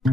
ಇದು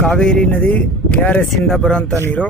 ಕಾವೇರಿ ನದಿ KRS ಇಂದ ಬರುವಂಥ ನೀರು.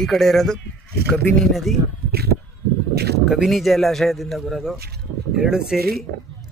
ಈ ಕಡೆ ಇರೋದು ಕಬಿನಿ ನದಿ, ಕಬಿನಿ ಜಲಾಶಯದಿಂದ ಬರೋದು. ಎರಡು ಸೇರಿ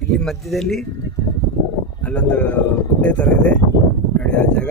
ಇಲ್ಲಿ ಮಧ್ಯದಲ್ಲಿ ಅಲ್ಲೊಂದು ಗುಡ್ಡೆ ಥರ ಇದೆ ನೋಡಿ, ಆ ಜಾಗ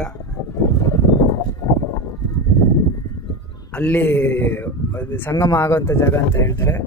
ಅಲ್ಲಿ ಸಂಗಮ ಆಗುವಂಥ ಜಾಗ ಅಂತ ಹೇಳ್ತಾರೆ.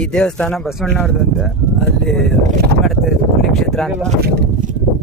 ಈ ದೇವಸ್ಥಾನ ಬಸವಣ್ಣವ್ರದ್ದು ಅಂತ, ಅಲ್ಲಿ ಇದು ಮಾಡುತ್ತೆ, ಪುಣ್ಯಕ್ಷೇತ್ರ ಅಂತ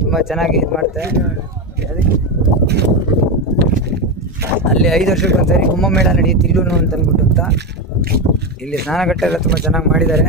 ತುಂಬ ಚೆನ್ನಾಗಿ ಇದು ಮಾಡುತ್ತೆ. ಅಲ್ಲಿ 5 ವರ್ಷಕ್ಕೊಂದ್ಸರಿ ಕುಂಭಮೇಳ ನಡೆಯುತ್ತೆ ಇಲ್ಲೂ ಅಂತ ಅಂದ್ಬಿಟ್ಟು ಅಂತ. ಇಲ್ಲಿ ಸ್ನಾನಘಟ್ಟ ಎಲ್ಲ ತುಂಬ ಚೆನ್ನಾಗಿ ಮಾಡಿದ್ದಾರೆ.